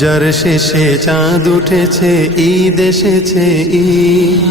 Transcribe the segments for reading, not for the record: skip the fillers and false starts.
রোজার শেষে চাঁদ উঠেছে, ঈদ এসেছে ঈদ।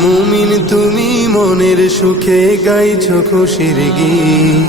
মুমিন তুমি মনের সুখে গাইছো খুশির গীত।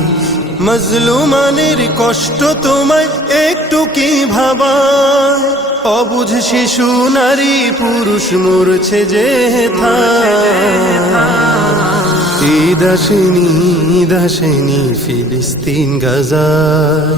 মজলুমানের কষ্ট তোমায় একটু কি ভাবায়? অবুঝ শিশু নারী পুরুষ মরছে যে ঈদ আসেনি, ঈদ আসেনি ফিলিস্তিন গাজায়।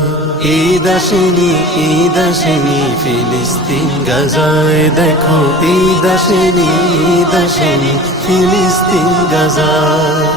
ঈদ আসেনি, ঈদ আসেনি ফিলিস্তিন গাজায়। দেখো ঈদ আসেনি, ঈদ আসেনি ফিলিস্তিন গাজায়।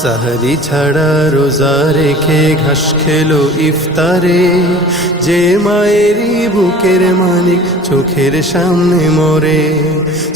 সাহরি ছাড়া রোজা রেখে ঘাস খেলো ইফতারে, যে মায়েরই বুকের মানিক চোখের সামনে মরে।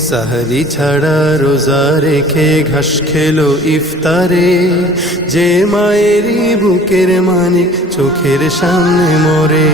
সাহরি ছাড়া রোজা রেখে ঘাস খেলো ইফতারে, যে মায়েরই বুকের মানিক চোখের সামনে মরে।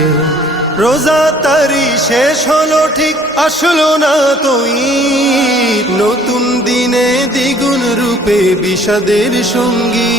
রোজা তারি শেষ হলো ঠিক, আসলো না তো ঈদ। নতুন দিনে দ্বিগুণ রূপে বিষাদের সঙ্গী।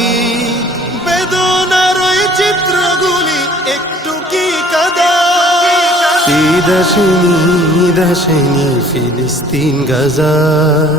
বেদনার ওই চিত্রগুলি একটু কি কাঁদা? ঈদ আসেনি, ঈদ আসেনি ফিলিস্তিন গাজায়।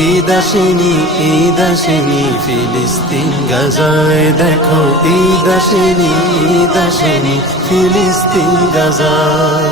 ঈদ আসেনি, ঈদ আসেনি ফিলিস্তিন গাজায়। দেখো ঈদ আসেনি, ঈদ আসেনি ফিলিস্তিন গাজায়।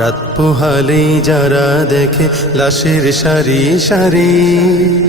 রাত পোহালেই যারা দেখে লাশের সারি সারি,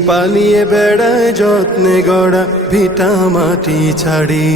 পালিয়ে বেড়ায় যত্নে গড়া ভিটা মাটি ছাড়ি।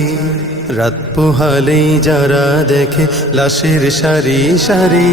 রাত পোহালেই যারা দেখে লাশের সারি সারি,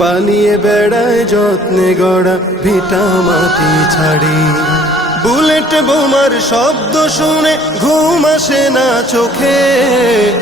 পালিয়ে বেড়ায় যত্নে গড়া ভিটা মাটি ছাড়ি। বুলেট বোমার শব্দ শুনে ঘুম আসে না চোখে,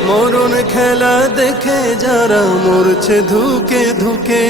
মরণ খেলা দেখে যারা মরছে ধুকে ধুকে।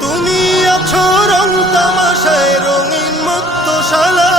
তুমি আছো রং তামাশায় রঙিন মত্তশালা।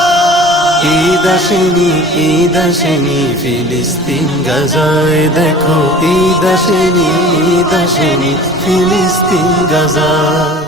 ঈদ আসেনি, ঈদ আসেনি ফিলিস্তিন গাজায়। দেখো ঈদ আসেনি, ঈদ আসেনি ফিলিস্তিন গাজায়।